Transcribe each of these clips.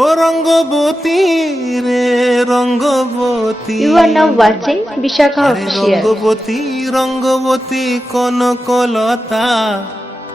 ও রঙ্গবতী রে Rangabati. You are now watching Vishakha আরে Official. Rangabati Rangabati Kanaklata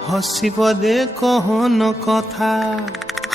হসিব দে কহন কথা।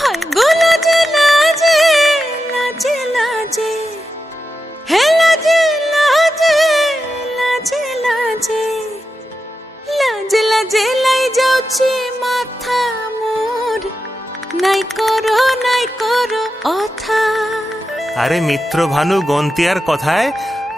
হায় গো লাজে লাজে লাজে লাজে হে লাজে লাজে লাজে লাজে লাজে লাজে লাই যাଉଛି মাথা মোর নাই করো অথা। আরে মিত্র ভানু গন্তিয়ার কথায়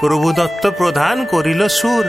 প্রভুদত্ত প্রধান করিল সুর।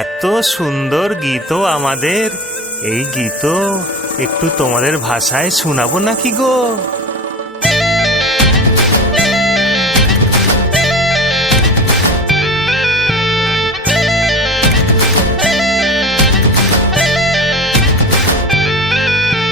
এত সুন্দর গীত আমাদের, এই গীত একটু তোমাদের ভাষায় শোনাবো নাকি গো?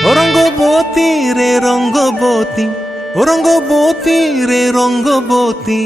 ও রঙ্গবতী রে রঙ্গবতী, ও রঙ্গবতী রে রঙ্গবতী।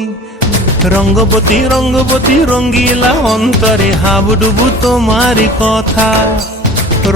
রঙ্গবতী রঙ্গবতী রঙ্গিলা অন্তরে হাবুডুবু তোমারি কথা।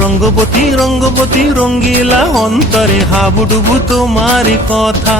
রঙ্গবতী রঙ্গবতী রঙ্গিলা অন্তরে হাবুডুবু তোমারি কথা।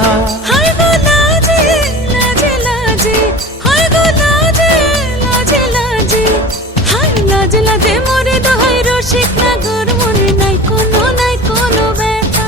হায় গো লাজে লাজে লাজে হায় গো লাজে লাজে লাজে হায় লাজে লাজে মোরে দোহাই রসিক নাগর মনে নাই কোনো ব্যথা।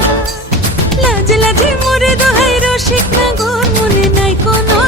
লাজে লাজে মোরে দোহাই রসিক নাগর মনে নাই কোনো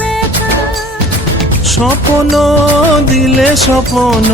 ব্যথা। স্বপ্ন দিলে স্বপ্ন,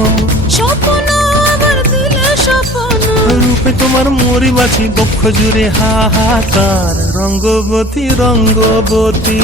স্বপ্ন আবার দিলে স্বপ্ন, রূপে তোমার মরি বাছি বক্ষ জুড়ে হাহাকার। রঙ্গবতী রঙ্গবতী,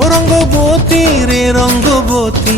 ও রঙ্গবতী রে রঙ্গবতী,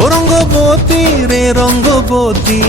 ও রঙ্গবতী রে রঙ্গবতী।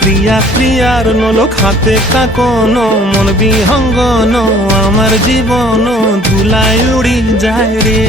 প্রিয়া প্রিয়ার নলো খাতে কাকন, মন বিহঙ্গন আমার জীবন ধুলায় উড়ি যায় রে।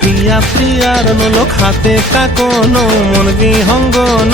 প্রিয়া প্রিয়ার নলো খাতে কাকন, মন বিহঙ্গন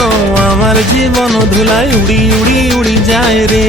আমার জীবন ধুলায় উড়ি উড়ি উড়ি যায় রে।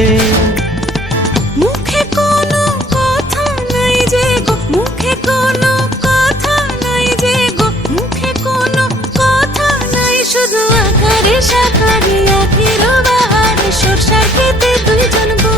মুখে কোনো কথা নাই যে গো, মুখে কোনো কথা নাই যে গো, মুখে কোনো কথা নাই, শুধু আকারে সাকারে আখির বাহারে সরষার খেতে দুইজন গো।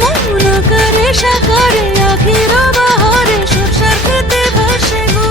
মন আকারে সাকারে আখির বাহারে সরষার খেতে ভাসে গো।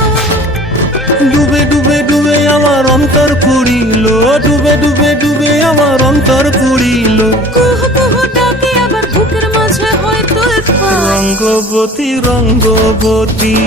ডুবে ডুবে ডুবে আমার অন্তর পুরিল, ডুবে ডুবে ডুবে আমার অন্তর পুরিল। কুহু কুহু ডাকে আবার বুকের মাঝে হয় তুলপাত। রঙ্গবতী রঙ্গবতী,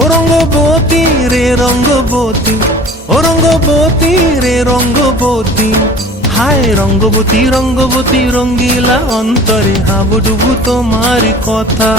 ও রঙ্গবতী রে রঙ্গবতী, ও রঙ্গবতী রে রঙ্গবতী। হায় রঙ্গবতী রঙ্গবতী রঙ্গিলা অন্তরে হাবুডুবু তোমারি কথা।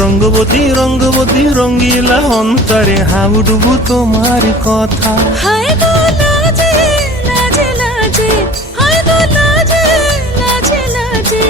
রঙ্গবতী রঙ্গবতী রঙ্গিলা অন্তরে হাবুডুবু তোমারি কথা। হায় গো লাজে লাজে লাজে হায় গো লাজে লাজে লাজে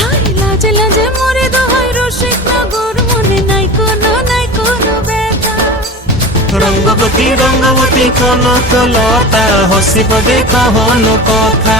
হায় লাজে লাজে মোরে দোহাই রসিক নগর মনে নাই কোনো ব্যথা। রঙ্গবতী রঙ্গবতী কনকলতা হসিব দে কহন কথা।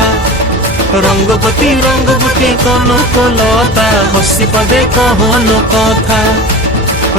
রঙ্গবতী রঙ্গবতী কনকলতা হসিব দে কহন কথা।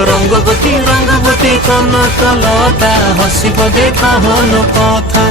রঙ্গবতী রঙ্গবতী কনকলতা হসিব দে কহন কথা।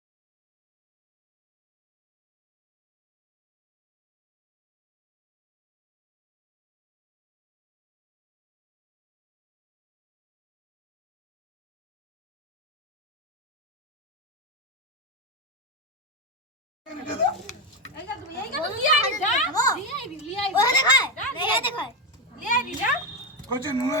কচে নুনে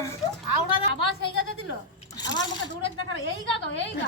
আবার সেই গাছে দিল আমার মুখে দৌড়ে দেখার এই গা তো এই গা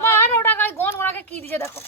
আমার ওটা গায়ে গন ওনাকে কি দিছে দেখো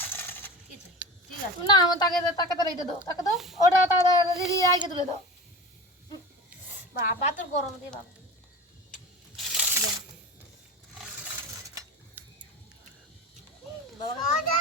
ঠিক আছে না আমার তাকে তাকে তো রেখে দাও তাকে দাও ওটা তাকে দিদি আগে তুলে দাও বাবা তোর গরম দিয়ে বাবা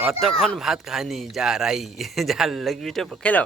অতক্ষণ ভাত খায়নি যা রাই যা লাগবিটা খেলো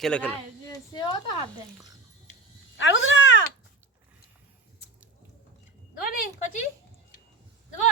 খেলো খেলো সেও তো হাত দেন আলু না দোনি কচি দেবো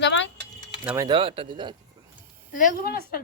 জামাই নামাই দাও একটা দিয়ে দাও লেগু বানা স্টাইল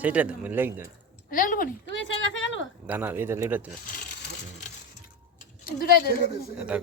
সেটা দাও লেগ দাও লেগু বানি তুমি সেই গাছে গেল দানা এটা লিডো তো দুটাই দে এটা